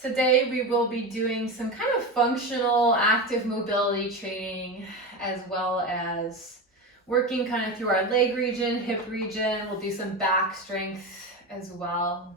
Today we will be doing some kind of functional active mobility training, as well as working kind of through our leg region, hip region. We'll do some back strength as well.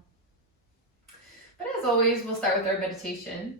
But as always, we'll start with our meditation.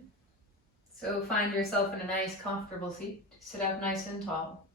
So find yourself in a nice comfortable seat. Sit up nice and tall.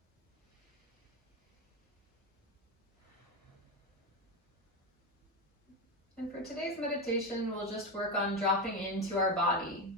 And for today's meditation, we'll just work on dropping into our body.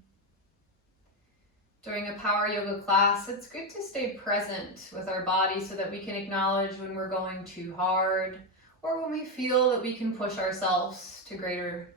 During a power yoga class, it's good to stay present with our body so that we can acknowledge when we're going too hard or when we feel that we can push ourselves to greater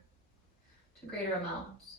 amounts.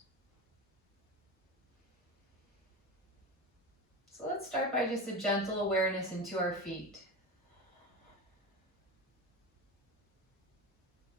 So let's start by just a gentle awareness into our feet.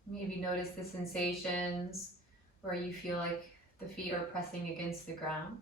Maybe notice the sensations where you feel like the feet are pressing against the ground.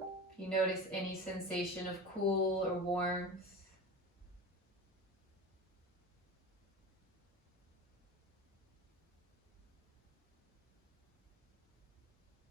If you notice any sensation of cool or warmth,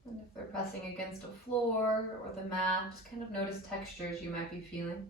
and if they're pressing against a floor or the mat, just kind of notice textures you might be feeling.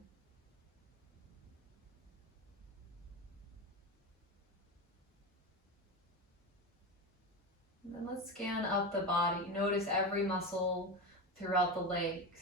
And then let's scan up the body. Notice every muscle throughout the legs.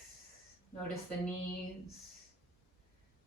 Notice the knees.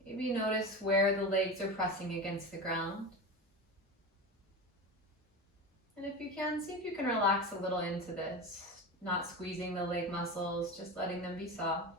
Maybe notice where the legs are pressing against the ground. And if you can, see if you can relax a little into this. Not squeezing the leg muscles, just letting them be soft.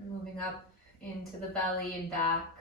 And moving up into the belly and back,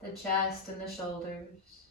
the chest and the shoulders.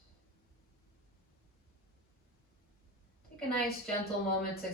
Take a nice gentle moment to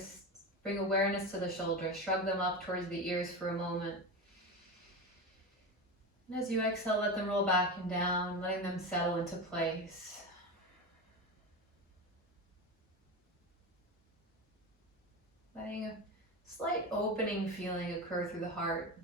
bring awareness to the shoulders. Shrug them up towards the ears for a moment. And as you exhale, let them roll back and down, letting them settle into place. Letting a slight opening feeling occur through the heart.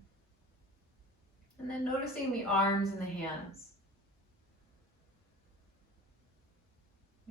And then noticing the arms and the hands.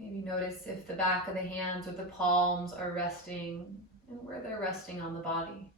Maybe notice if the back of the hands or the palms are resting and where they're resting on the body.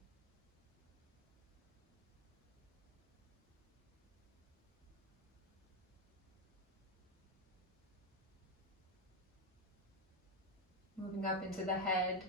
Moving up into the head.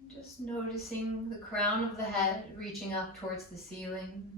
And just noticing the crown of the head reaching up towards the ceiling.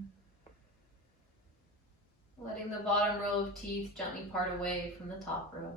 Letting the bottom row of teeth gently part away from the top row.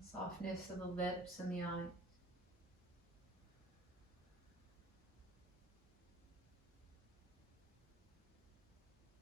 The softness of the lips and the eyes.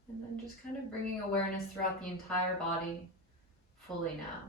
And then just kind of bringing awareness throughout the entire body fully now.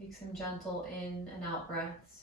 Take some gentle in and out breaths.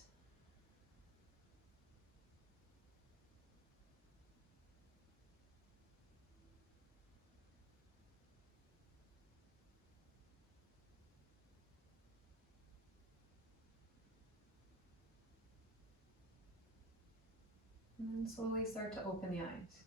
And then slowly start to open the eyes.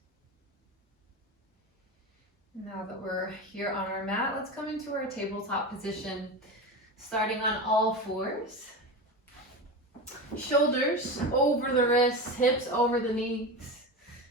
Now that we're here on our mat, let's come into our tabletop position, starting on all fours. Shoulders over the wrists, hips over the knees.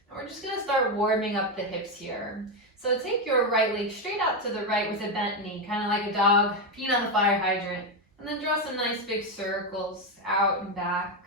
And we're just gonna start warming up the hips here. So take your right leg straight out to the right with a bent knee, kind of like a dog peeing on the fire hydrant. And then draw some nice big circles out and back.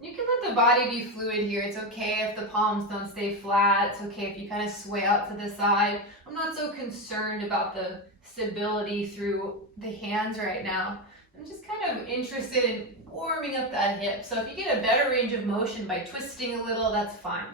You can let the body be fluid here. It's okay if the palms don't stay flat. It's okay if you kind of sway out to the side. I'm not so concerned about the stability through the hands right now. I'm just kind of interested in warming up that hip. So if you get a better range of motion by twisting a little, that's fine.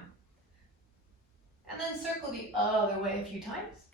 And then circle the other way a few times.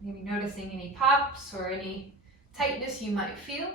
Maybe noticing any pops or any tightness you might feel.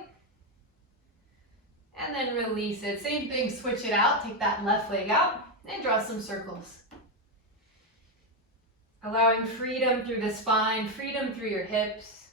And then release it. Same thing, switch it out. Take that left leg out and draw some circles. Allowing freedom through the spine, freedom through your hips.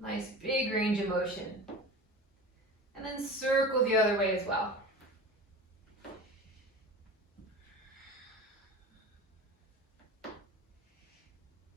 Nice big range of motion. And then circle the other way as well.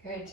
Good.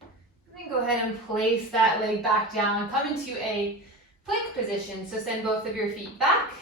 And then go ahead and place that leg back down. Come into a plank position. So send both of your feet back.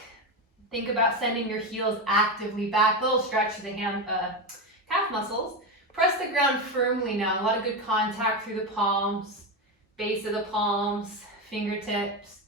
Think about sending your heels actively back. Little stretch to the calf muscles. Press the ground firmly now. A lot of good contact through the palms, base of the palms, fingertips.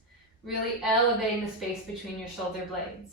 Really elevating the space between your shoulder blades.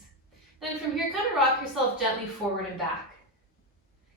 Then from here, kind of rock yourself gently forward and back.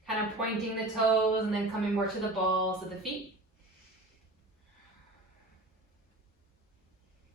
Kind of pointing the toes and then coming more to the balls of the feet.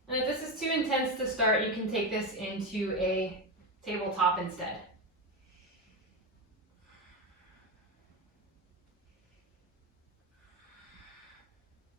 And if this is too intense to start, you can take this into a tabletop instead.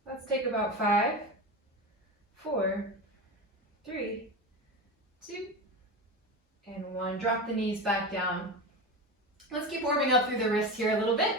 Let's take about 5, 4, 3, 2, and 1. Drop the knees back down. Let's keep warming up through the wrists here a little bit.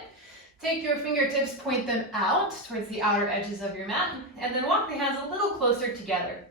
Take your fingertips, point them out towards the outer edges of your mat, and then walk the hands a little closer together.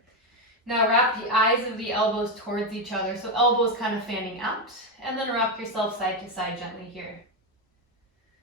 Now wrap the eyes of the elbows towards each other, so elbows kind of fanning out, and then rock yourself side to side gently here.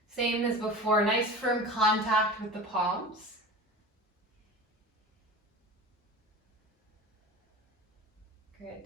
Same as before, nice firm contact with the palms. Good.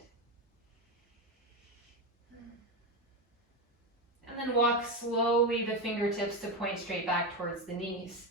And then walk slowly the fingertips to point straight back towards the knees.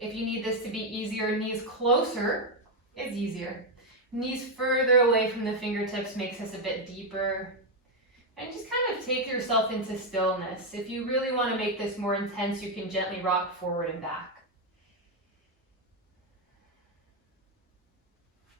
If you need this to be easier, knees closer is easier. Knees further away from the fingertips makes this a bit deeper. And just kind of take yourself into stillness. If you really want to make this more intense, you can gently rock forward and back.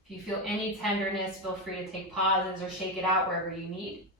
If you feel any tenderness, feel free to take pauses or shake it out wherever you need.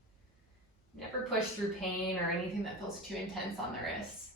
Never push through pain or anything that feels too intense on the wrists.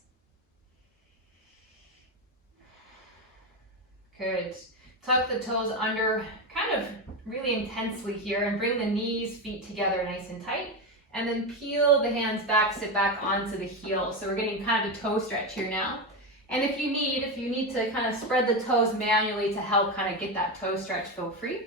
Good. Tuck the toes under kind of really intensely here and bring the knees, feet together nice and tight. And then peel the hands back, sit back onto the heels. So we're getting kind of a toe stretch here now. And if you need to kind of spread the toes manually to help kind of get that toe stretch, feel free.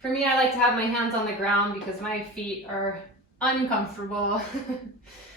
For me, I like to have my hands on the ground because my feet are uncomfortable.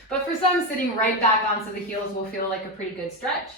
But for some, sitting right back onto the heels will feel like a pretty good stretch.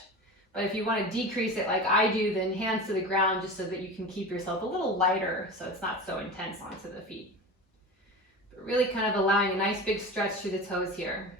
But if you want to decrease it like I do, then hands to the ground just so that you can keep yourself a little lighter so it's not so intense onto the feet. But really kind of allowing a nice big stretch through the toes here.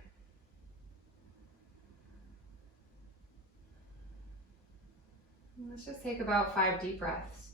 Let's just take about 5 deep breaths.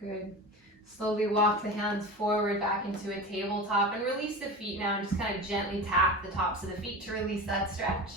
Good. Slowly walk the hands forward back into a tabletop and release the feet now and just kind of gently tap the tops of the feet to release that stretch.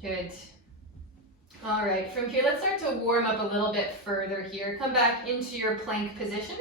Good. All right, from here, let's start to warm up a little bit further here. Come back into your plank position.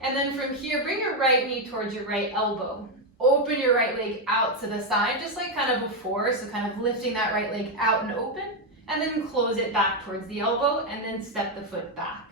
And then from here, bring your right knee towards your right elbow. Open your right leg out to the side, just like kind of before. So kind of lifting that right leg out and open, and then close it back towards the elbow, and then step the foot back.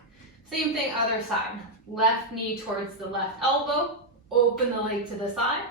Same thing, other side. Left knee towards the left elbow, open the leg to the side,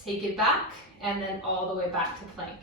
take it back, and then all the way back to plank.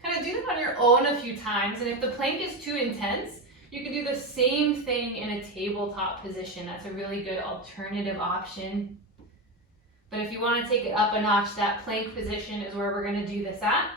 Kind of do that on your own a few times, and if the plank is too intense, you can do the same thing in a tabletop position. That's a really good alternative option. But if you want to take it up a notch, that plank position is where we're going to do this at.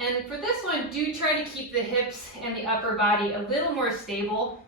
And for this one, do try to keep the hips and the upper body a little more stable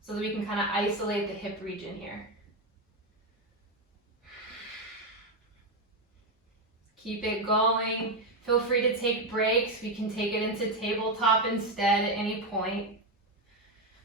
so that we can kind of isolate the hip region here. Keep it going. Feel free to take breaks. We can take it into tabletop instead at any point.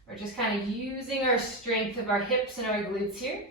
We're just kind of using our strength of our hips and our glutes here.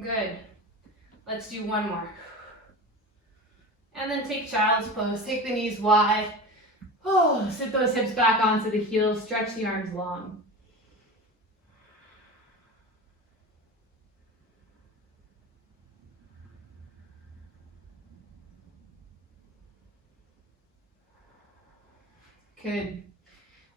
Good. Let's do one more. And then take child's pose. Take the knees wide. Oh, sit those hips back onto the heels. Stretch the arms long. Good.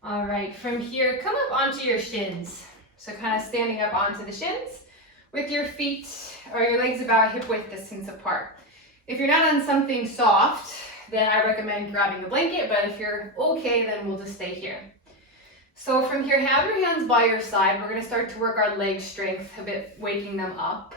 All right, from here, come up onto your shins. So kind of standing up onto the shins with your feet or your legs about hip width distance apart. If you're not on something soft, then I recommend grabbing a blanket, but if you're okay, then we'll just stay here. So from here, have your hands by your side. We're gonna start to work our leg strength a bit, waking them up.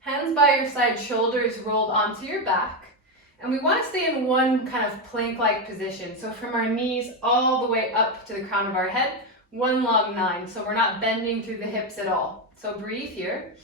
Hands by your side, shoulders rolled onto your back. And we want to stay in one kind of plank-like position. So from our knees all the way up to the crown of our head, one long 9. So we're not bending through the hips at all. So breathe here.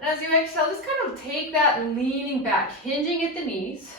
And as you exhale, just kind of take that leaning back, hinging at the knees,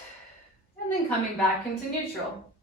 and then coming back into neutral.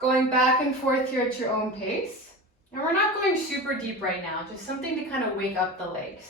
Going back and forth here at your own pace. And we're not going super deep right now, just something to kind of wake up the legs.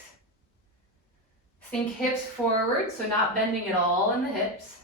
Think hips forward, so not bending at all in the hips.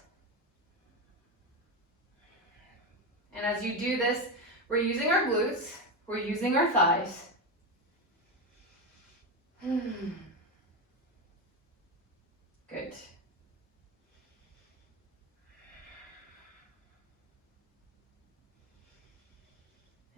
And as you do this, we're using our glutes, we're using our thighs. Good.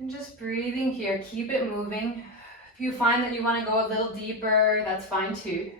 And just breathing here, keep it moving. If you find that you want to go a little deeper, that's fine too.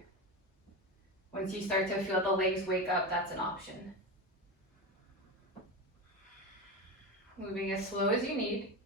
Once you start to feel the legs wake up, that's an option. Moving as slow as you need.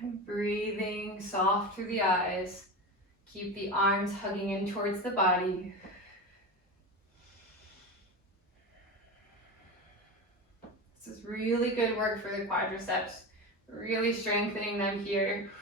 And breathing soft through the eyes. Keep the arms hugging in towards the body. This is really good work for the quadriceps. Really strengthening them here.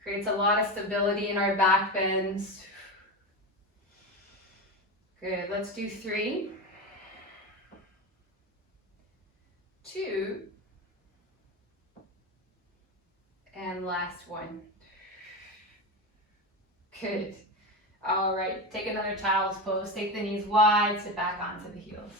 Creates a lot of stability in our back bends. Good, let's do 3, 2, and last one. Good. All right, take another child's pose. Take the knees wide, sit back onto the heels.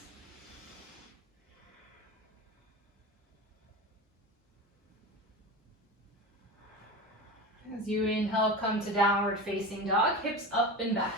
As you inhale, come to downward facing dog, hips up and back.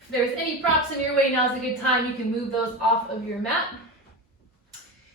If there's any props in your way, now's a good time. You can move those off of your mat.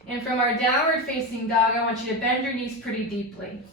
And from our downward facing dog, I want you to bend your knees pretty deeply.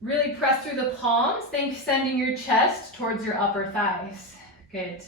Really press through the palms. Think sending your chest towards your upper thighs. Good.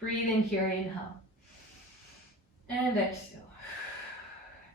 Breathe in here, inhale. And exhale.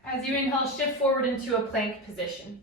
As you inhale, shift forward into a plank position.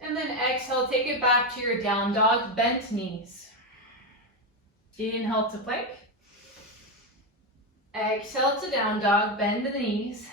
And then exhale, take it back to your down dog, bent knees. Inhale to plank. Exhale to down dog, bend the knees.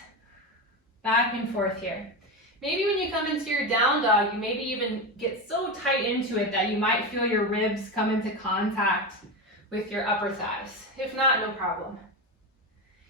Back and forth here. Maybe when you come into your down dog, you maybe even get so tight into it that you might feel your ribs come into contact with your upper thighs. If not, no problem.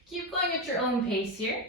Keep going at your own pace here.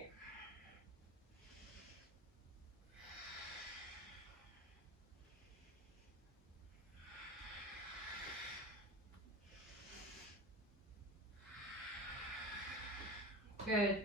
Good.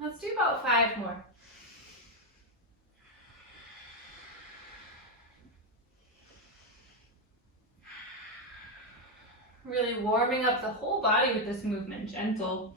Let's do about 5 more. Really warming up the whole body with this movement, gentle.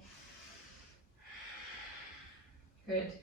Good.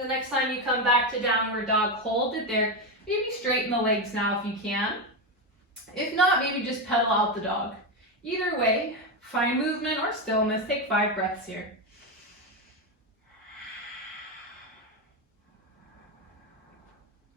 The next time you come back to downward dog, hold it there. Maybe straighten the legs now if you can. If not, maybe just pedal out the dog. Either way, find movement or stillness. Take 5 breaths here.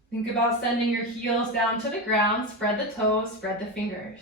Think about sending your heels down to the ground. Spread the toes, spread the fingers.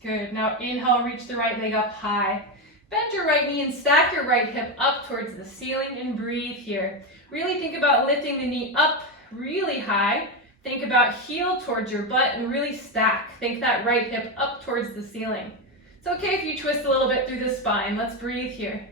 Good. Now inhale, reach the right leg up high. Bend your right knee and stack your right hip up towards the ceiling and breathe here. Really think about lifting the knee up really high. Think about heel towards your butt and really stack. Think that right hip up towards the ceiling. It's okay if you twist a little bit through the spine. Let's breathe here.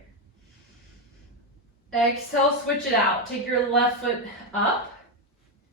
Exhale, switch it out. Take your left foot up.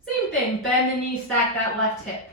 Same thing, bend the knee, stack that left hip.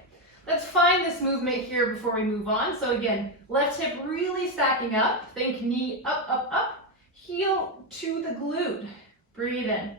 Let's find this movement here before we move on. So again, left hip really stacking up. Think knee up, up, up. Heel to the glute. Breathe in.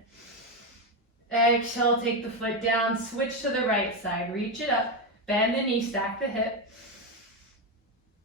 Exhale, take the foot down. Switch to the right side. Reach it up. Bend the knee, stack the hip.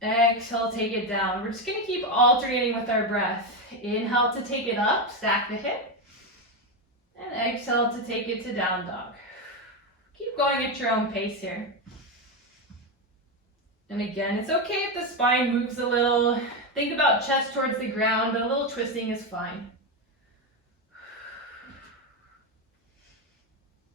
Exhale, take it down. We're just going to keep alternating with our breath. Inhale to take it up, stack the hip. And exhale to take it to down dog. Keep going at your own pace here. And again, it's okay if the spine moves a little. Think about chest towards the ground, but a little twisting is fine.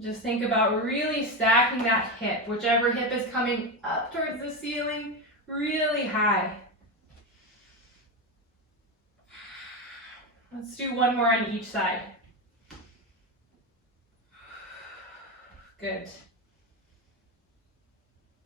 Just think about really stacking that hip, whichever hip is coming up towards the ceiling, really high. Let's do one more on each side. Good.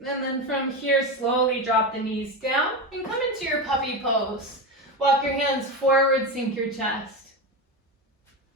And then from here, slowly drop the knees down and come into your puppy pose. Walk your hands forward, sink your chest.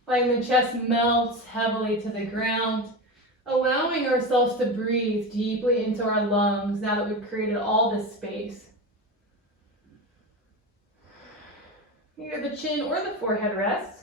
Letting the chest melt heavily to the ground, allowing ourselves to breathe deeply into our lungs now that we've created all this space. Either the chin or the forehead rests.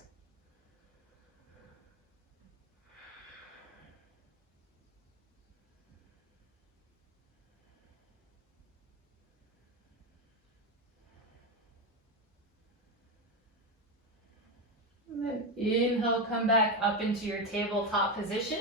And then inhale, come back up into your tabletop position.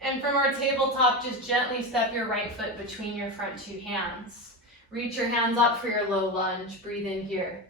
And from our tabletop, just gently step your right foot between your front two hands. Reach your hands up for your low lunge. Breathe in here.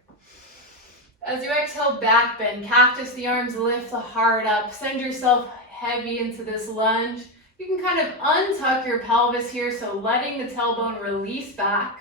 As you exhale, back bend, cactus the arms, lift the heart up. Send yourself heavy into this lunge. You can kind of untuck your pelvis here, so letting the tailbone release back.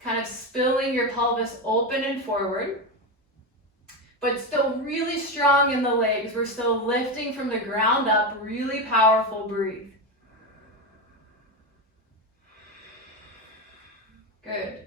Kind of spilling your pelvis open and forward. But still really strong in the legs. We're still lifting from the ground up. Really powerful. Breathe. Good.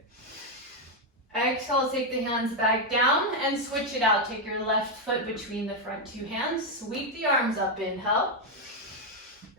Exhale, take the hands back down and switch it out. Take your left foot between the front two hands. Sweep the arms up. Inhale.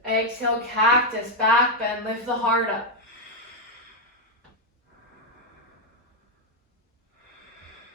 Exhale, cactus, back bend. Lift the heart up.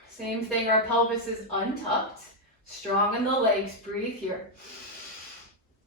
Same thing, our pelvis is untucked, strong in the legs. Breathe here.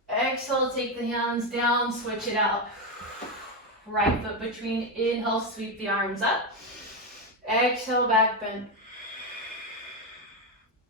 Exhale, take the hands down, switch it out. Right foot between, inhale, sweep the arms up. Exhale, back bend.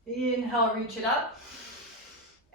Inhale, reach it up.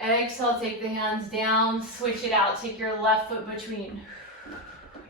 Exhale, take the hands down, switch it out. Take your left foot between.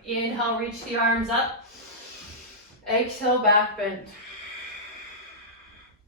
Inhale, reach the arms up. Exhale, back bend.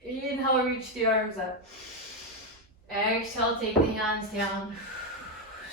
Inhale, reach the arms up. Exhale, take the hands down.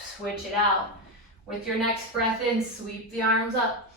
Switch it out. With your next breath in, sweep the arms up.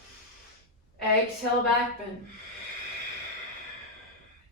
Exhale, back bend.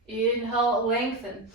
Inhale, lengthen.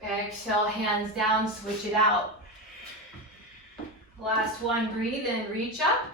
Exhale, hands down, switch it out. Last one, breathe in, reach up.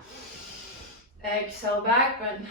Exhale, back bend.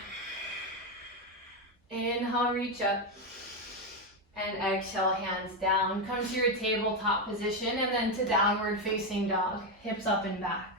Inhale, reach up. And exhale, hands down. Come to your tabletop position and then to downward facing dog. Hips up and back.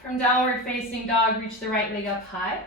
From downward facing dog, reach the right leg up high.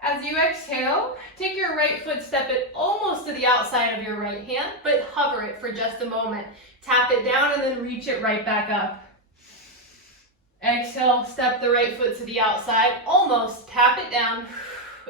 As you exhale, take your right foot, step it almost to the outside of your right hand, but hover it for just a moment. Tap it down and then reach it right back up. Exhale, step the right foot to the outside, almost tap it down.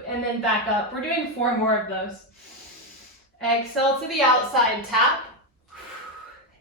And then back up. We're doing 4 more of those. Exhale to the outside, tap,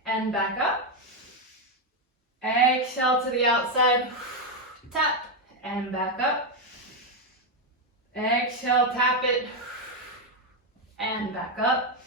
and back up. Exhale to the outside, tap, and back up. Exhale, tap it, and back up.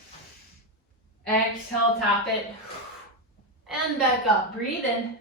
Exhale, tap it, and back up. Breathe in.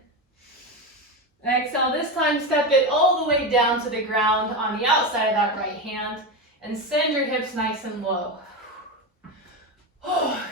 Exhale, this time step it all the way down to the ground on the outside of that right hand and send your hips nice and low.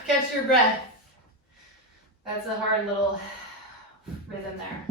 Catch your breath. That's a hard little rhythm there.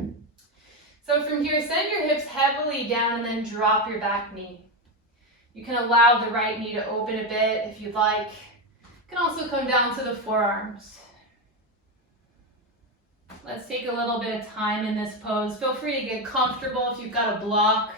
So from here, send your hips heavily down and then drop your back knee. You can allow the right knee to open a bit if you'd like. You can also come down to the forearms. Let's take a little bit of time in this pose. Feel free to get comfortable if you've got a block.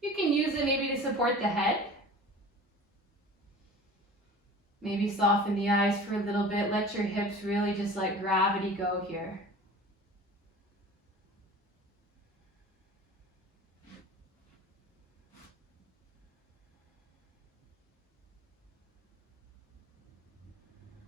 You can use it maybe to support the head. Maybe soften the eyes for a little bit. Let your hips really just let gravity go here.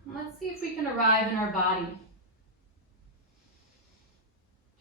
Let's see if we can arrive in our body.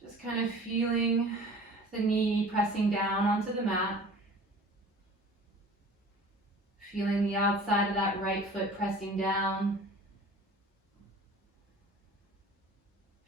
Just kind of feeling the knee pressing down onto the mat. Feeling the outside of that right foot pressing down.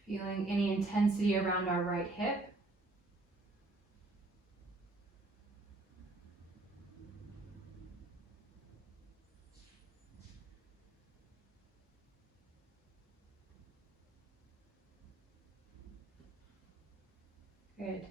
Feeling any intensity around our right hip. Good.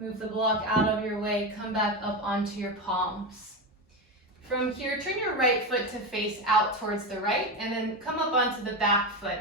Move the block out of your way, come back up onto your palms. From here, turn your right foot to face out towards the right, and then come up onto the back foot.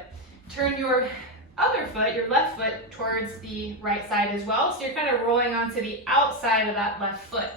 Turn your other foot, your left foot, towards the right side as well, so you're kind of rolling onto the outside of that left foot.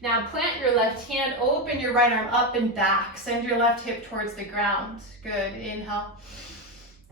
Now plant your left hand, open your right arm up and back, send your left hip towards the ground. Good, inhale.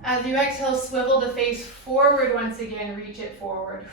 As you exhale, swivel the face forward once again, reach it forward.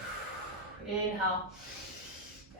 Inhale.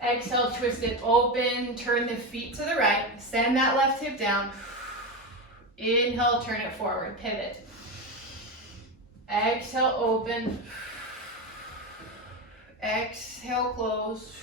Exhale, twist it open, turn the feet to the right, send that left hip down. Inhale, turn it forward, pivot. Exhale, open. Exhale, close.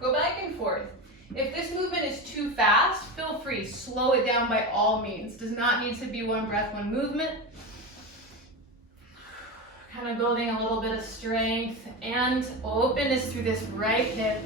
Go back and forth. If this movement is too fast, feel free, slow it down by all means. Does not need to be one breath, one movement. Kind of building a little bit of strength and openness through this right hip.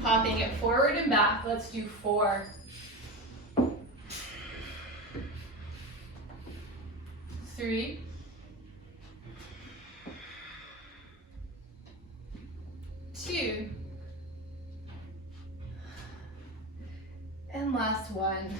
Popping it forward and back. Let's do 4. 3. 2. And last one.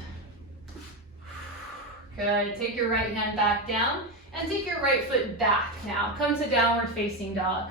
Good. Take your right hand back down. And take your right foot back now. Come to downward facing dog.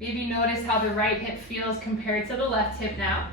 Maybe notice how the right hip feels compared to the left hip now.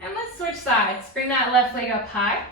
And let's switch sides. Bring that left leg up high.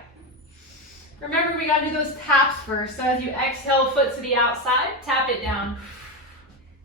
Remember, we got to do those taps first. So as you exhale, foot to the outside, tap it down.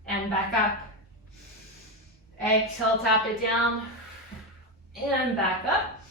And back up. Exhale, tap it down. And back up.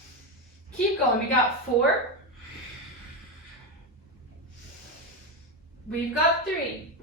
Keep going. We got 4. We've got 3,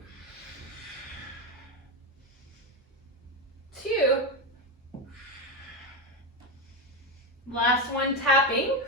2, last one, tapping,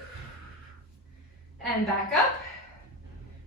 and back up,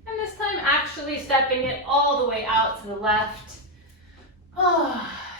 and this time actually stepping it all the way out to the left.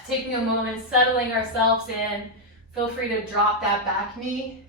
Taking a moment, settling ourselves in. Feel free to drop that back knee.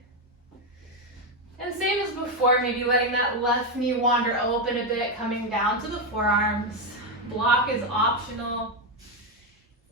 And same as before, maybe letting that left knee wander open a bit, coming down to the forearms. Block is optional.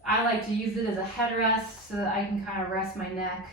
I like to use it as a headrest so that I can kind of rest my neck.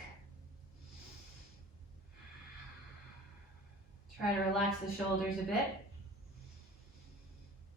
Try to relax the shoulders a bit.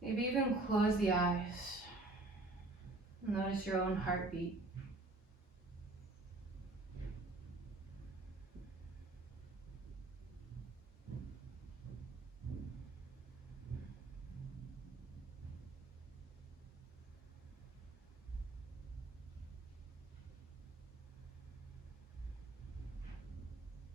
Maybe even close the eyes. Notice your own heartbeat.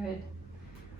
Good.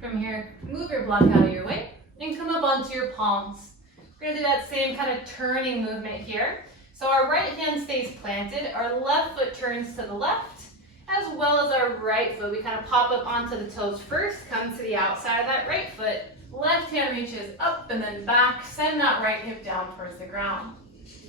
From here, move your block out of your way and come up onto your palms. We're going to do that same kind of turning movement here. So our right hand stays planted, our left foot turns to the left, as well as our right foot. We kind of pop up onto the toes first, come to the outside of that right foot, left hand reaches up and then back, send that right hip down towards the ground.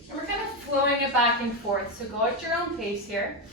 And we're kind of flowing it back and forth, so go at your own pace here.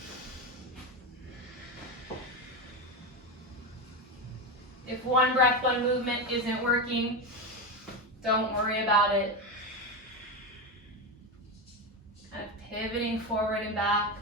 If one breath, one movement isn't working, don't worry about it. Kind of Pivoting forward and back.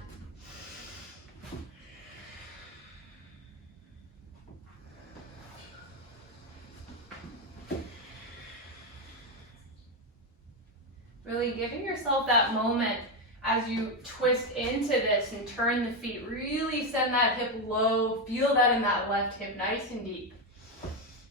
Really giving yourself that moment as you twist into this and turn the feet. Really send that hip low. Feel that in that left hip, nice and deep.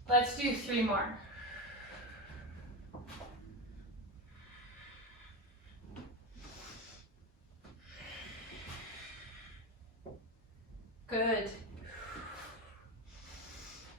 Let's do 3 more. Good.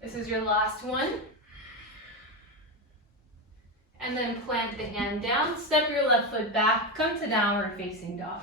This is your last one. And then plant the hand down, step your left foot back, come to downward facing dog.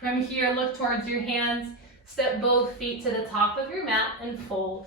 From here, look towards your hands, step both feet to the top of your mat and fold.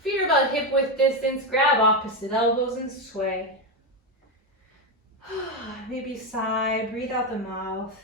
Feet are about hip width distance, grab opposite elbows and sway. Maybe sigh, breathe out the mouth.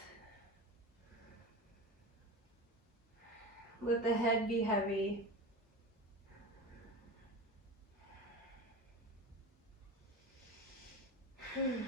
Let the head be heavy. And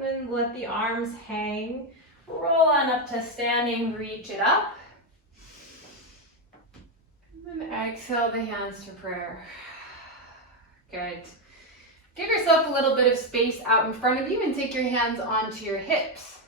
then let the arms hang. Roll on up to standing, reach it up. And then exhale the hands to prayer. Good. Give yourself a little bit of space out in front of you and take your hands onto your hips.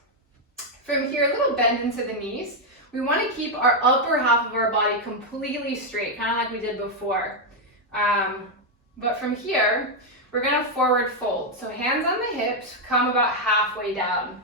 From here, a little bend into the knees. We want to keep our upper half of our body completely straight, kind of like we did before. But from here, we're going to forward fold. So hands on the hips, come about halfway down.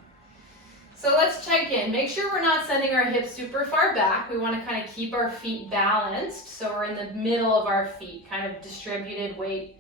So let's check in. Make sure we're not sending our hips super far back. We want to kind of keep our feet balanced. So we're in the middle of our feet, kind of distributed weight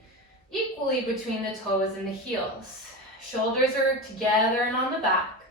equally between the toes and the heels. Shoulders are together and on the back.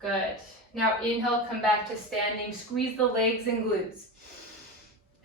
Good. Now inhale, come back to standing. Squeeze the legs and glutes.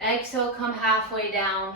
Exhale, come halfway down.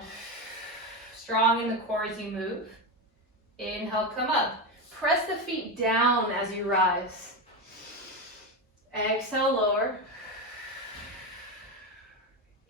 Strong in the core as you move. Inhale, come up. Press the feet down as you rise. Exhale, lower.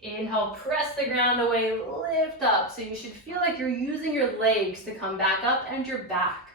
Inhale, press the ground away, lift up. So you should feel like you're using your legs to come back up and your back.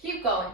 Keep going.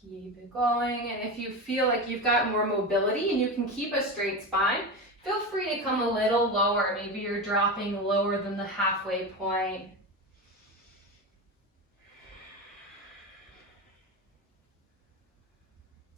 Keep it going. And if you feel like you've got more mobility and you can keep a straight spine, feel free to come a little lower. Maybe you're dropping lower than the halfway point.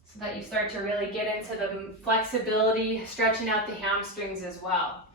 So that you start to really get into the flexibility, stretching out the hamstrings as well.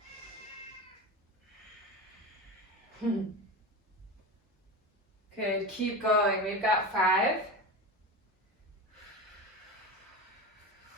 Good, keep going. We've got 5,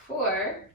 4,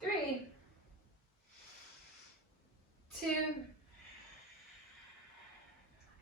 3, 2,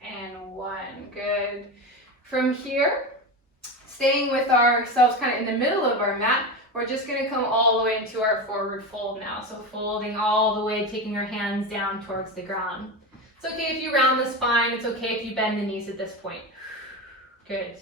and 1. Good. From here, staying with ourselves kind of in the middle of our mat, we're just going to come all the way into our forward fold now. So folding all the way, taking our hands down towards the ground. It's okay if you round the spine. It's okay if you bend the knees at this point. Good.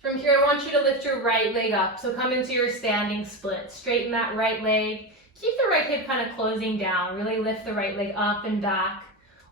From here, I want you to lift your right leg up. So come into your standing split. Straighten that right leg. Keep the right hip kind of closing down. Really lift the right leg up and back.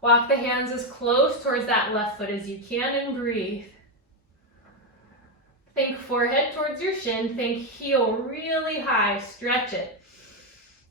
Walk the hands as close towards that left foot as you can and breathe. Think forehead towards your shin. Think heel really high. Stretch it.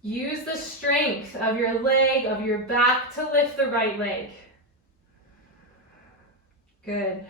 Use the strength of your leg, of your back to lift the right leg. Good.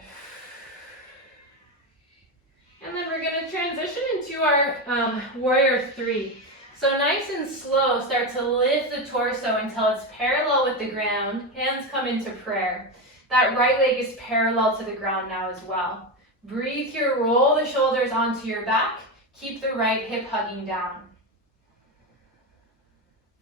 And then we're going to transition into our warrior 3. So nice and slow, start to lift the torso until it's parallel with the ground. Hands come into prayer. That right leg is parallel to the ground now as well. Breathe here, roll the shoulders onto your back. Keep the right hip hugging down.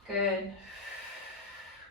Good.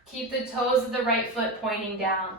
Keep the toes of the right foot pointing down.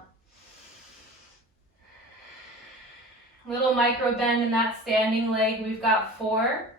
Little micro bend in that standing leg. We've got 4,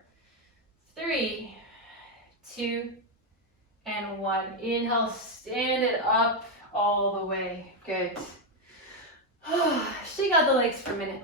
3, 2, and 1. Inhale, stand it up all the way. Good. Shake out the legs for a minute.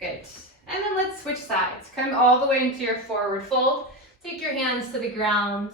Good. And then let's switch sides. Come all the way into your forward fold. Take your hands to the ground.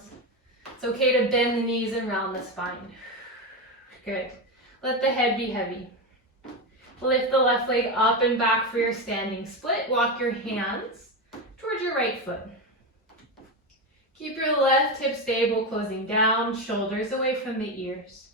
It's okay to bend the knees and round the spine. Good. Let the head be heavy. Lift the left leg up and back for your standing split. Walk your hands towards your right foot. Keep your left hip stable, closing down, shoulders away from the ears.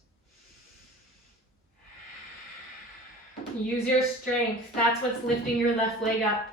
Use your strength. That's what's lifting your left leg up.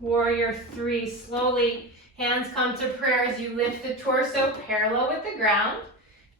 Warrior 3, slowly, hands come to prayer as you lift the torso parallel with the ground.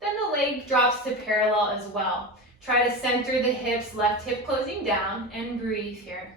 Then the leg drops to parallel as well. Try to center the hips, left hip closing down, and breathe here.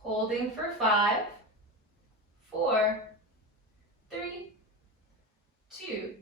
Holding for 5, 4, 3, 2,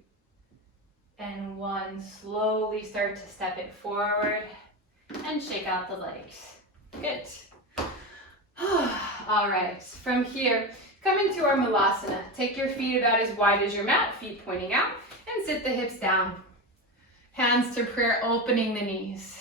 and 1. Slowly start to step it forward and shake out the legs. Good. All right, from here, come into our Malasana. Take your feet about as wide as your mat, feet pointing out, and sit the hips down. Hands to prayer, opening the knees.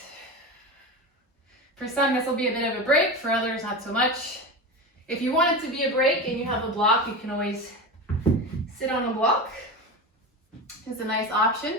For some, this will be a bit of a break. For others, not so much. If you want it to be a break and you have a block, you can always sit on a block. It's a nice option.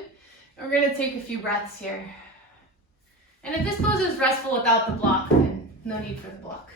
And we're going to take a few breaths here. And if this pose is restful without the block, then no need for the block.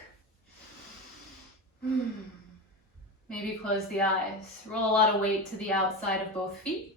Maybe close the eyes. Roll a lot of weight to the outside of both feet.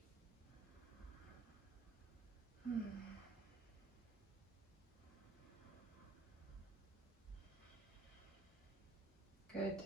Good.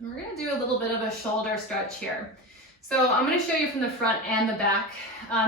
We're going to do a little bit of a shoulder stretch here. So I'm going to show you from the front and the back.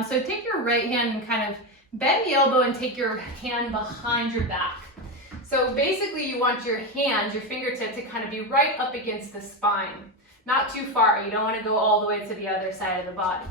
So take your right hand and kind of bend the elbow and take your hand behind your back. So basically you want your hand, your fingertip, to kind of be right up against the spine. Not too far. You don't want to go all the way to the other side of the body.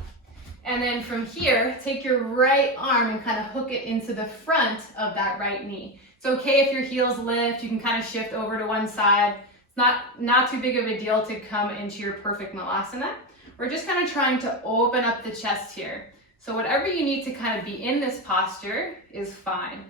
And then from here, take your right arm and kind of hook it into the front of that right knee. It's okay if your heels lift. You can kind of shift over to one side. It's not too big of a deal to come into your perfect Malasana. We're just kind of trying to open up the chest here. So whatever you need to kind of be in this posture is fine.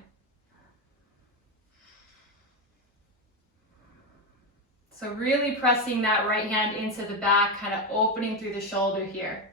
So really pressing that right hand into the back, kind of opening through the shoulder here.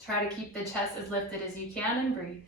Try to keep the chest as lifted as you can and breathe.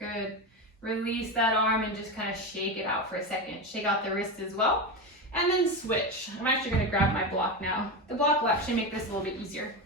Good. Release that arm and just kind of shake it out for a second. Shake out the wrist as well. And then switch. I'm actually going to grab my block now. The block will actually make this a little bit easier.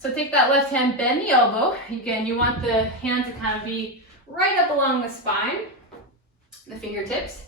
So take that left hand, bend the elbow. Again, you want the hand to kind of be right up along the spine, the fingertips.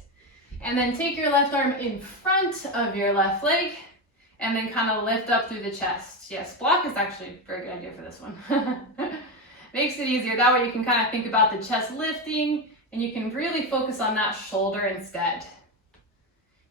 And then take your left arm in front of your left leg and then kind of lift up through the chest. Yes, block is actually a very good idea for this one. Makes it easier. That way you can kind of think about the chest lifting and you can really focus on that shoulder instead.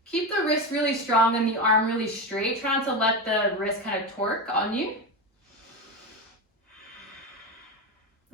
Keep the wrist really strong and the arm really straight. Try not to let the wrist kind of torque on you.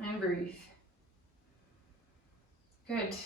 And breathe. Good.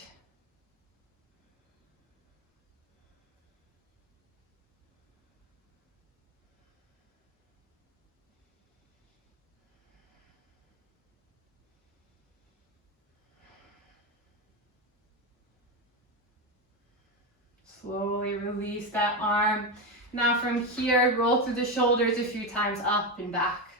Slowly release that arm. Now from here, roll through the shoulders a few times, up and back.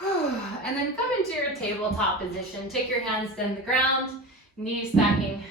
And then come into your tabletop position. Take your hands to the ground, knees stacking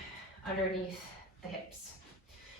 underneath the hips.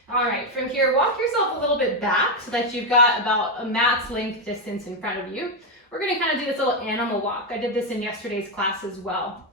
All right, from here, walk yourself a little bit back so that you've got about a mat's length distance in front of you. We're gonna kind of do this little animal walk. I did this in yesterday's class as well.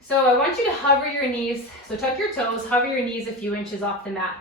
So I want you to hover your knees, so tuck your toes, hover your knees a few inches off the mat.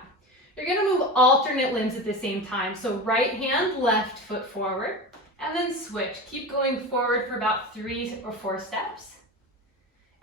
You're gonna move alternate limbs at the same time. So right hand, left foot forward, and then switch. Keep going forward for about 3 or 4 steps,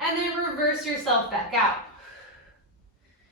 and then reverse yourself back out.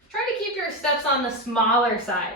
Try to keep your steps on the smaller side.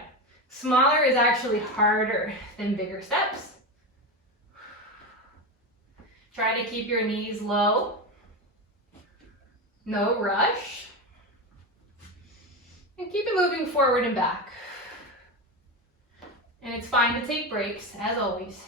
Smaller is actually harder than bigger steps. Try to keep your knees low. No rush. And keep it moving forward and back. And it's fine to take breaks, as always.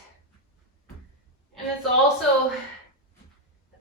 And it's also,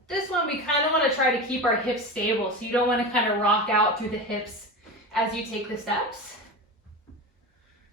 this one we kind of want to try to keep our hips stable, so you don't want to kind of rock out through the hips as you take the steps.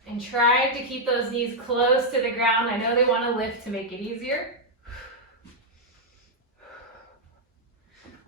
And try to keep those knees close to the ground. I know they want to lift to make it easier.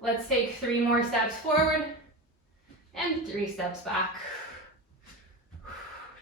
Let's take 3 more steps forward and 3 steps back.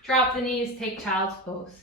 Drop the knees, take child's pose.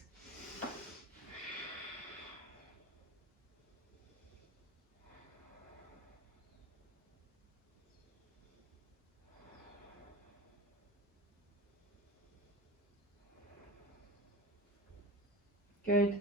Good.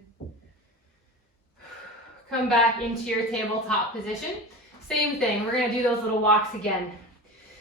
Come back into your tabletop position. Same thing, we're gonna do those little walks again.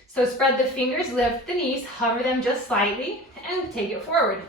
So spread the fingers, lift the knees, hover them just slightly, and take it forward.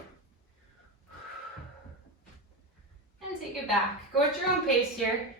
And take it back. Go at your own pace here.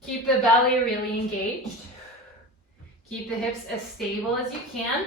Keep the belly really engaged. Keep the hips as stable as you can.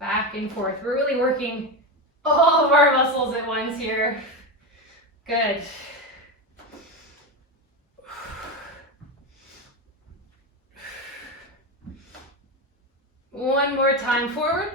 Back and forth. We're really working all of our muscles at once here. Good. One more time forward.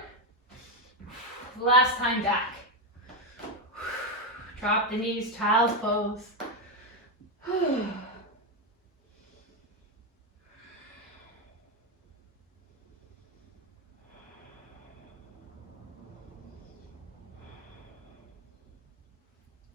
Last time back. Drop the knees, child's pose.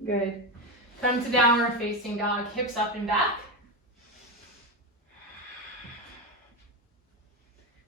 Good. Come to downward facing dog, hips up and back.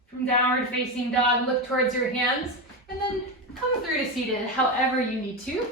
From downward facing dog, look towards your hands and then come through to seated however you need to.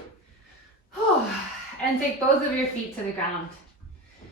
And take both of your feet to the ground.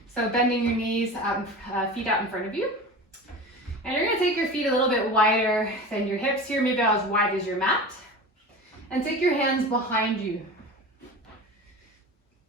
So bending your knees, feet out in front of you. And you're gonna take your feet a little bit wider than your hips here, maybe about as wide as your mat. And take your hands behind you.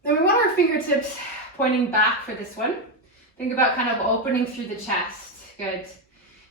And we want our fingertips pointing back for this one. Think about kind of opening through the chest. Good.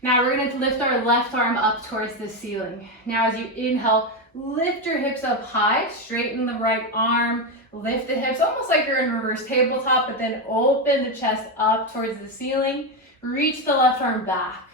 Now we're gonna lift our left arm up towards the ceiling. Now as you inhale, lift your hips up high, straighten the right arm, lift the hips almost like you're in reverse tabletop, but then open the chest up towards the ceiling. Reach the left arm back.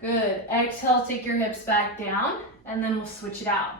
Good. Exhale, take your hips back down, and then we'll switch it out.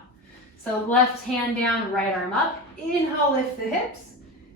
So left hand down, right arm up. Inhale, lift the hips,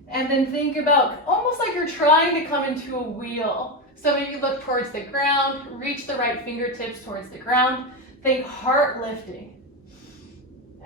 and then think about almost like you're trying to come into a wheel. So maybe look towards the ground, reach the right fingertips towards the ground. Think heart lifting.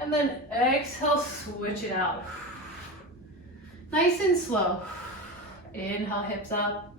And then exhale, switch it out. Nice and slow. Inhale, hips up.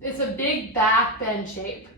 It's a big back bend shape.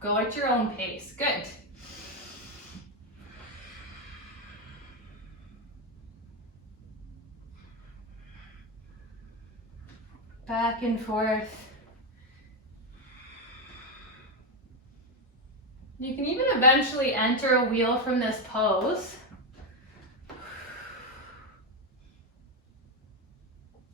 Go at your own pace. Good. Back and forth. You can even eventually enter a wheel from this pose.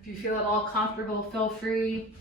If you feel at all comfortable, feel free.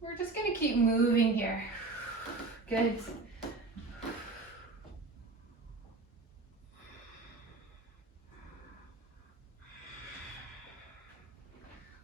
We're just gonna keep moving here. Good.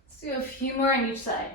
Let's do a few more on each side.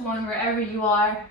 last one wherever you are.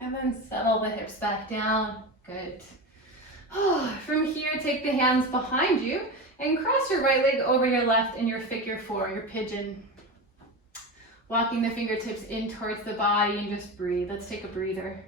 And then settle the hips back down. Good. From here, take the hands behind you and cross your right leg over your left in your figure four, your pigeon. Walking the fingertips in towards the body and just breathe. Let's take a breather.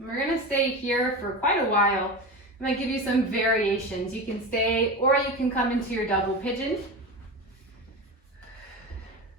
We're gonna stay here for quite a while. I'm gonna give you some variations. You can stay or you can come into your double pigeon.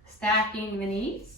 Stacking the knees.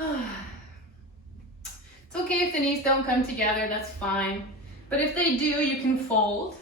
It's okay if the knees don't come together, that's fine. But if they do, you can fold.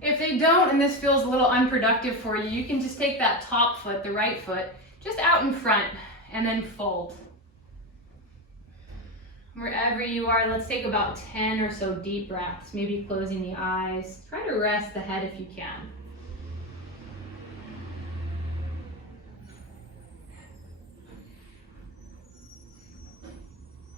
If they don't, and this feels a little unproductive for you, you can just take that top foot, the right foot, just out in front and then fold. Wherever you are, let's take about 10 or so deep breaths, maybe closing the eyes. Try to rest the head if you can.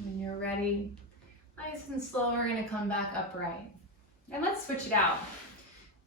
When you're ready, nice and slow, we're gonna come back upright. And let's switch it out.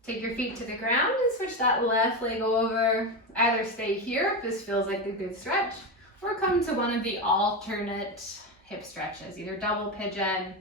Take your feet to the ground and switch that left leg over. Either stay here, if this feels like a good stretch, or come to one of the alternate hip stretches, either double pigeon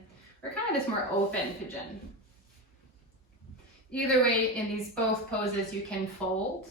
or kind of this more open pigeon. Either way, in these both poses, you can fold.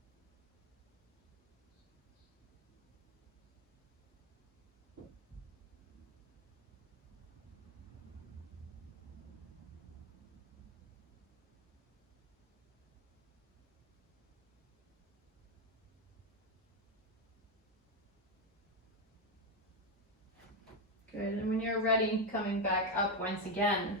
Good, and when you're ready, coming back up once again.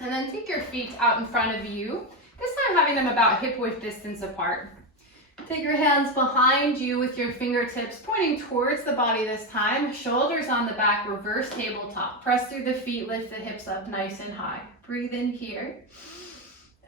And then take your feet out in front of you, this time having them about hip width distance apart. Take your hands behind you with your fingertips pointing towards the body this time, shoulders on the back, reverse tabletop. Press through the feet, lift the hips up nice and high. Breathe in here.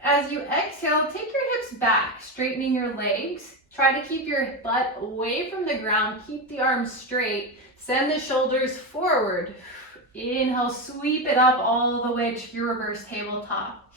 As you exhale, take your hips back, straightening your legs. Try to keep your butt away from the ground, keep the arms straight. Send the shoulders forward. Inhale, sweep it up all the way to your reverse tabletop.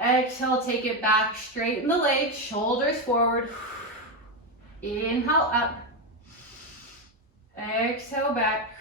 Exhale, take it back, straighten the legs, shoulders forward. Inhale up. Exhale back.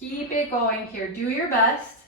Keep it going here. Do your best.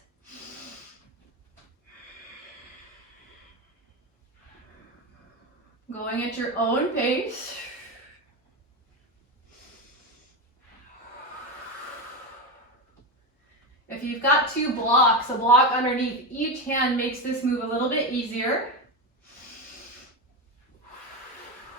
Going at your own pace. If you've got two blocks, a block underneath each hand makes this move a little bit easier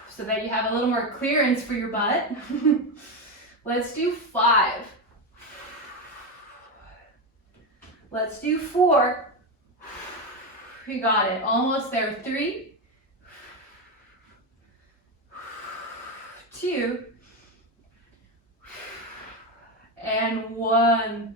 so that you have a little more clearance for your butt. Let's do 5. Let's do 4. You got it. Almost there. 3, 2, and 1.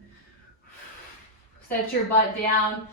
Set your butt down,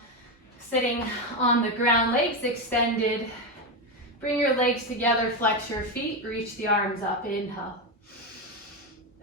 sitting on the ground, legs extended. Bring your legs together, flex your feet, reach the arms up, inhale.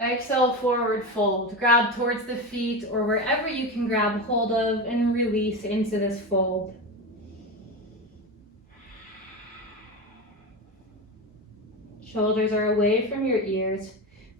Exhale, forward fold. Grab towards the feet or wherever you can grab hold of and release into this fold. Shoulders are away from your ears.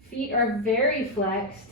Feet are very flexed.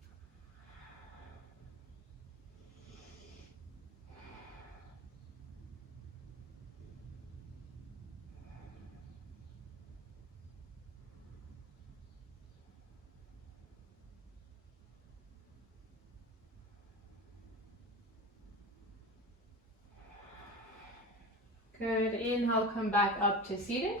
Good. Inhale, come back up to seated.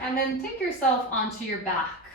And then take yourself onto your back.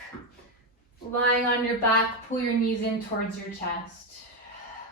Lying on your back, pull your knees in towards your chest.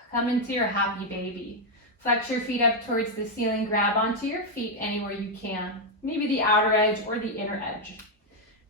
Come into your happy baby. Flex your feet up towards the ceiling. Grab onto your feet anywhere you can. Maybe the outer edge or the inner edge.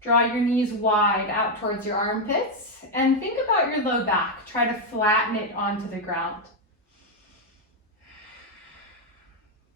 Draw your knees wide out towards your armpits. And think about your low back. Try to flatten it onto the ground.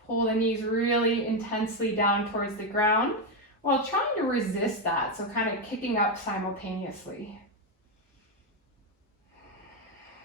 Pull the knees really intensely down towards the ground while trying to resist that, so kind of kicking up simultaneously.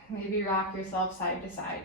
Maybe rock yourself side to side.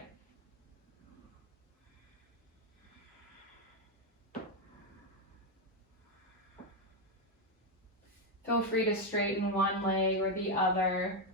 Feel free to straighten one leg or the other.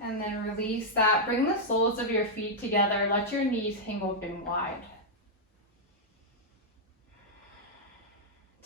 And then release that. Bring the soles of your feet together. Let your knees hang open wide.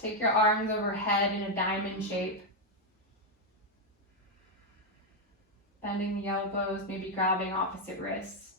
Take your arms overhead in a diamond shape. Bending the elbows, maybe grabbing opposite wrists.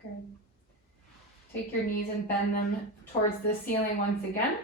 Good. Take your knees and bend them towards the ceiling once again.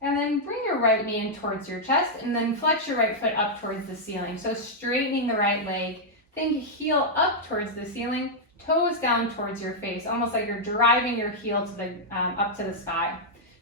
And then bring your right knee in towards your chest and then flex your right foot up towards the ceiling. So straightening the right leg. Think heel up towards the ceiling, toes down towards your face, almost like you're driving your heel to the up to the sky.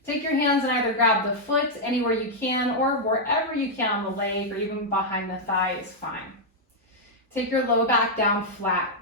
Take your hands and either grab the foot anywhere you can or wherever you can on the leg or even behind the thigh is fine. Take your low back down flat.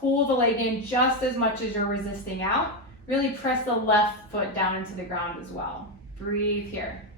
Pull the leg in just as much as you're resisting out. Really press the left foot down into the ground as well. Breathe here.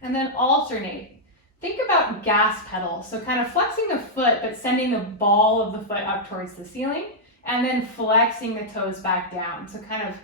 And then alternate. Think about gas pedal. So kind of flexing the foot, but sending the ball of the foot up towards the ceiling, and then flexing the toes back down. So kind of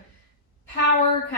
power,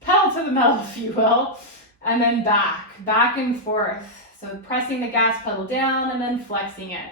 pedal to the metal, if you will, and then back and forth. So pressing the gas pedal down and then flexing it.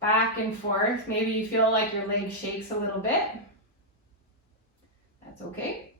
Back and forth. Maybe you feel like your leg shakes a little bit. That's okay.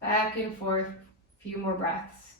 Back and forth. A few more breaths.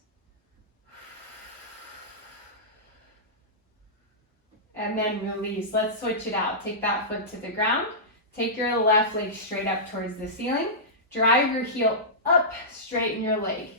And then release. Let's switch it out. Take that foot to the ground. Take your left leg straight up towards the ceiling. Drive your heel up, straighten your leg.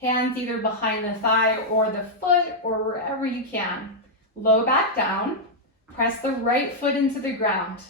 Hands either behind the thigh or the foot or wherever you can. Low back down. Press the right foot into the ground.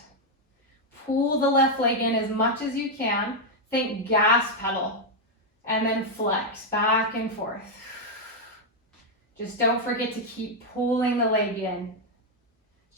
Pull the left leg in as much as you can. Think gas pedal. And then flex back and forth. Just don't forget to keep pulling the leg in.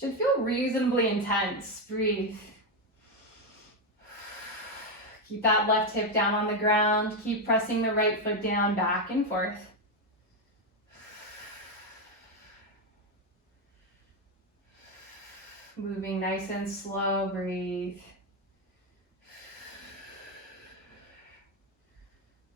Should feel reasonably intense. Breathe. Keep that left hip down on the ground. Keep pressing the right foot down, back and forth. Moving nice and slow, breathe.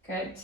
Good.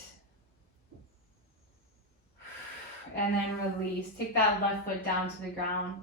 And then release. Take that left foot down to the ground.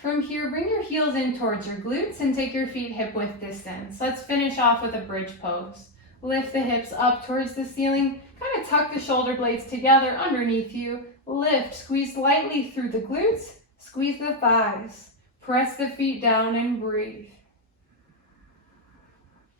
From here, bring your heels in towards your glutes and take your feet hip width distance. Let's finish off with a bridge pose. Lift the hips up towards the ceiling. Kind of tuck the shoulder blades together underneath you. Lift, squeeze lightly through the glutes. Squeeze the thighs. Press the feet down and breathe.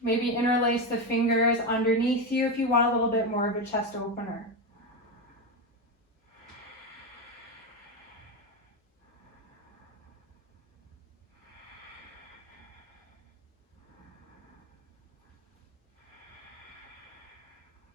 Maybe interlace the fingers underneath you if you want a little bit more of a chest opener.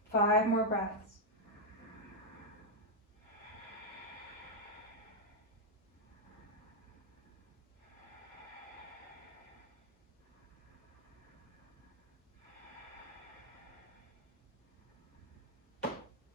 Five more breaths.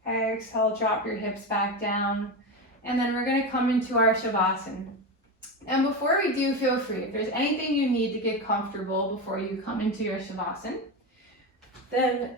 Exhale, drop your hips back down. And then we're gonna come into our Savasana. And before we do, feel free, if there's anything you need to get comfortable before you come into your Savasana, then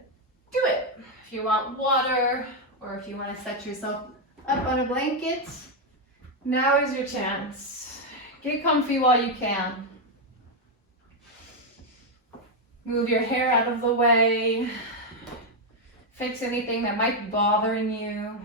do it. If you want water, or if you want to set yourself up on a blanket, now is your chance. Get comfy while you can. Move your hair out of the way. Fix anything that might be bothering you.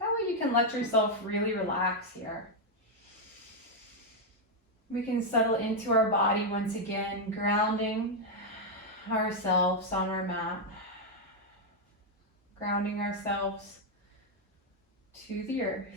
That way you can let yourself really relax here. We can settle into our body once again, grounding ourselves on our mat. Grounding ourselves to the earth.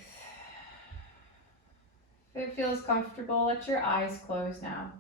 If it feels comfortable, let your eyes close now.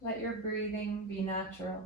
Let your breathing be natural.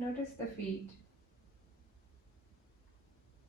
Notice the feet.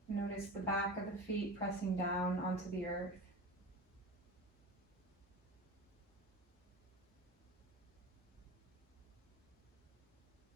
Notice the back of the feet pressing down onto the earth.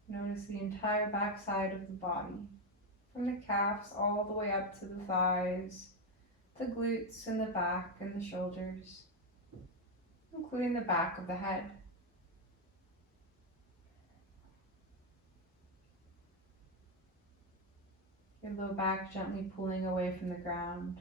Notice the entire back side of the body, from the calves all the way up to the thighs, the glutes and the back and the shoulders, including the back of the head. Your low back gently pulling away from the ground.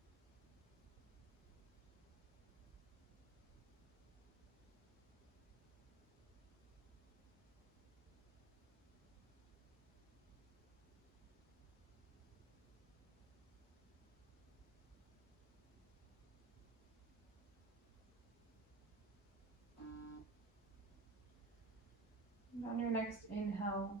next inhale,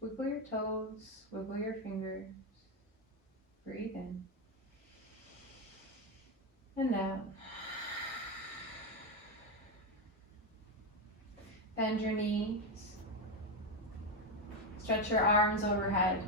wiggle your toes, wiggle your fingers. Breathe in. And out. Bend your knees. Stretch your arms overhead.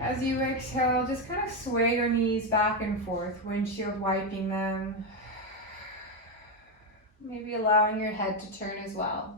As you exhale, just kind of sway your knees back and forth, windshield wiping them. Maybe allowing your head to turn as well.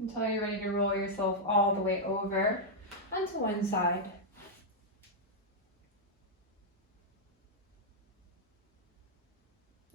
Until you're ready to roll yourself all the way over onto one side.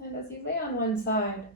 And as you lay on one side,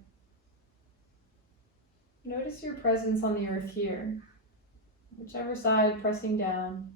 notice your presence on the earth here. Whichever side pressing down.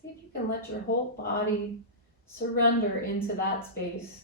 See if you can let your whole body surrender into that space.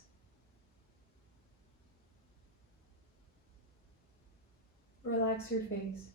Relax your face.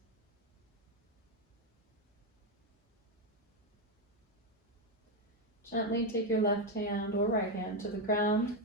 Gently take your left hand or right hand to the ground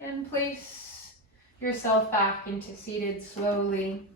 and place yourself back into seated slowly.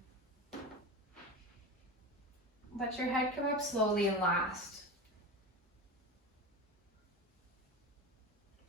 Let your head come up slowly and last.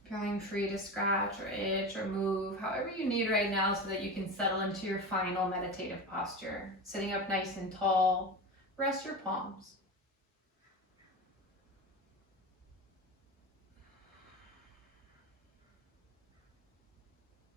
Feeling free to scratch or itch or move, however you need right now so that you can settle into your final meditative posture. Sitting up nice and tall, rest your palms.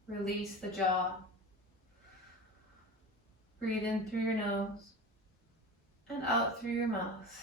Release the jaw. Breathe in through your nose and out through your mouth.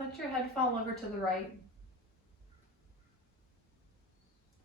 Let your head fall over to the right.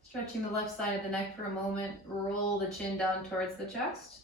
Stretching the left side of the neck for a moment, roll the chin down towards the chest.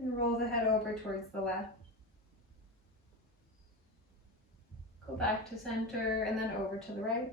And roll the head over towards the left. Go back to center and then over to the right.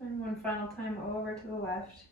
And one final time over to the left.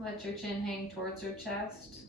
Let your chin hang towards your chest.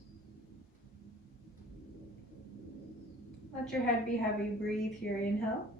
Let your head be heavy. Breathe here. Inhale.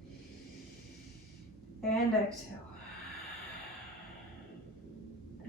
And exhale.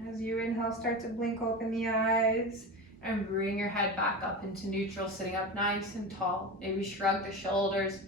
As you inhale, start to blink open the eyes and bring your head back up into neutral, sitting up nice and tall. Maybe shrug the shoulders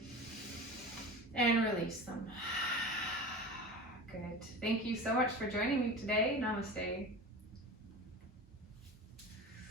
and release them. Good. Thank you so much for joining me today. Namaste.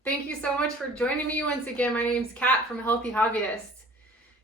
Thank you so much for joining me once again. My name's Kat from Healthy Hobbyist.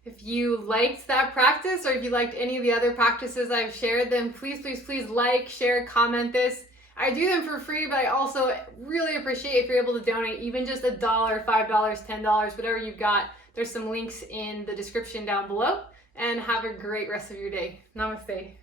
If you liked that practice or if you liked any of the other practices I've shared, then please like, share, comment this. I do them for free, but I also really appreciate if you're able to donate even just $1, $5, $10, whatever you've got. There's some links in the description down below, and have a great rest of your day. Namaste.